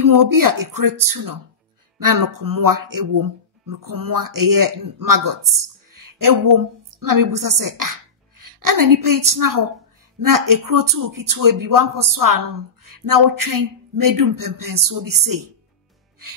hu obi a ekretu no na nokomoa ewom nokomoa eye maggots ewom na mebusa say ana nipa itina ho na ekrotu okitwa bi wankoso anu na wotwen medum pempenso bi sei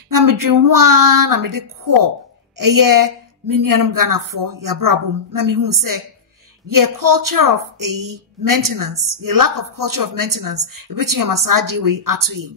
na medwenwa na mede ko eye minianum ganafo ya brabum na mehu say ye culture of a maintenance ye lack of culture of maintenance ebitin ya masaji we atoyi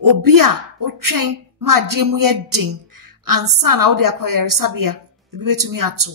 obi a otwen ma jemu ye din ansa na wo de akoyere sabia ebi betumi ato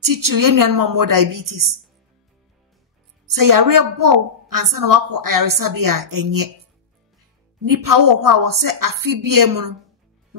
teach you nuanum more diabetes say yare bo ansa na wako ayare sabia enye nipa wo ho a wo say afibie mu no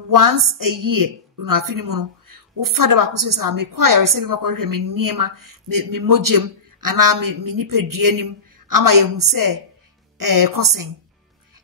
once a year no afini mu no wo fada ba ko say me kwa ayare sabia ko hwe me niema me mojem ana me nipa duanim ama ye hu say kosen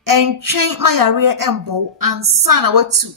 entwen ma yare embo ansa na watu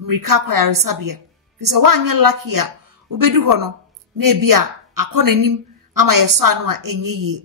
mrika kwa yare sabia bisa wanye lucky a obedu ho no na ebia akonanim ama yeso anu a enyiye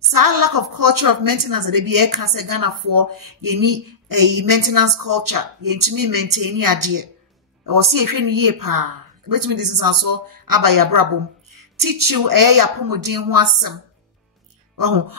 sa lack of culture of maintenance de bia ka se Ghana for yeni maintenance culture yentumi maintain ade o se ehwe ni ye pa betumi this so abaya brabom teach you ya pomodin ho asem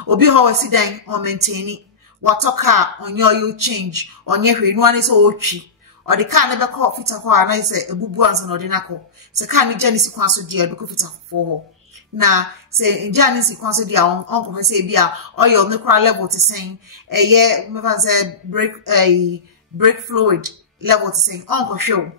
obi ho wasidan o maintain watoka onye oil change onye hwe nu ani so otwi or the car never call fit for and I say a bubu answer no dinako. Se car ni Janice Quanso dear because fit for na say in Janice Quanso dear uncle say bia oil no cry level to saying a year me say brake fluid level to saying uncle show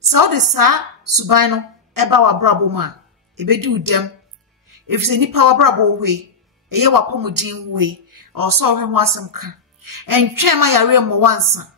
so the sa subano eba wa brabo man e be do dem if say ni power brabo we e ye wa pomodin we or so hwe ho asem ka en twema yare mo wansa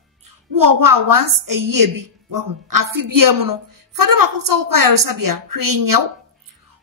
wo once a year bi wo afibia mu no fada makoso wo kwa yare sabia hwe nyew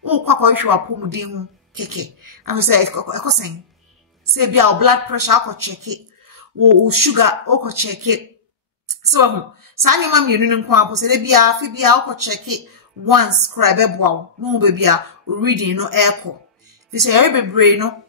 wo kwa hwe apomudin hu keke am say ekosen say bia o blood pressure akọ check it wo sugar akọ check it so sa ni ma mienu nko apo say bia afibia akọ check it once cry beboa no bebia reading no echo this yare bebre no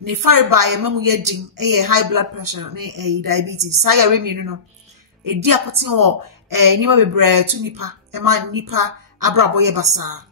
ni fire by mamu yedin high blood pressure ne diabetes sa yare mienu no edi akotin wo nipa bebre tu nipa ma nipa abrabo ye basa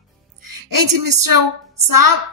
enti misrel sa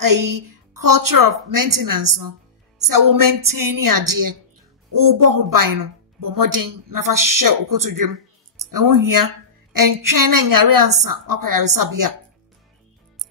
culture of maintenance no say wo maintain ade wo bo ho ban no bo modern na fa hye okotodwem ho hia entwen na nyare ansa akwayare sabia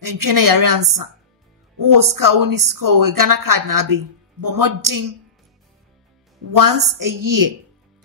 entwen na yare ansa wo ska woni ska we Ghana card na be bo modern once a year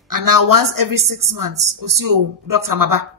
and now once every 6 months osi o Dr. Maba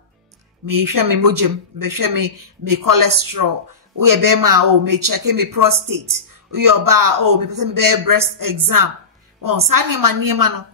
me hwe me mojem be hwe me cholesterol o ye be ma o me check me prostate o yo ba o me pese me be breast exam on sa niema no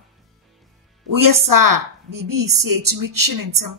o yesa bibi si etumi chinentem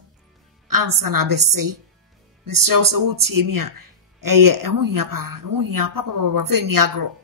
ansa na be sei me sure so wo tie mi a ho hia papa fe ni agro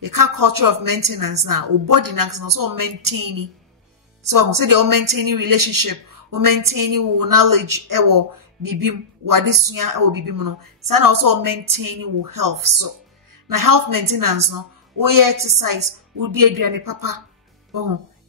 the culture of maintenance na o body na so maintain so I say they maintaining relationship or maintaining knowledge ewo bibim wadesua ewo bibim no sana also maintaining health so na health maintenance no o ye exercise o di aduane papa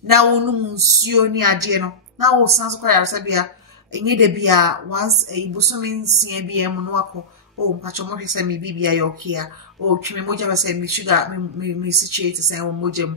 na wonu nsuo ni ade no na wo sanso kwa yarasa bia enye de bia once ibusomi nsia bia mu no akọ o mpacho mo hwese me bibia ya okia o twime moja ba say me sugar me situate say o mojem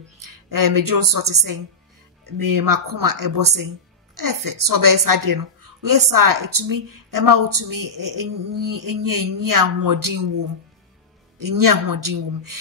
me jonso te say me makoma ebosen efe so be sade no we sa etumi ema otumi enyi ahoodin wom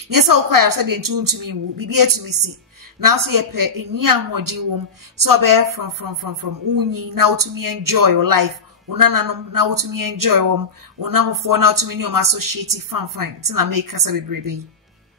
nyesa okwaya sade ntumi wo bibi etumi si now so ye pe enyi ahoodin wom so be from unyi na otumi enjoy your life unananom na otumi enjoy wom unamfo na otumi ni o associate fine tina make kasa bebrebe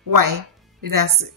why did I say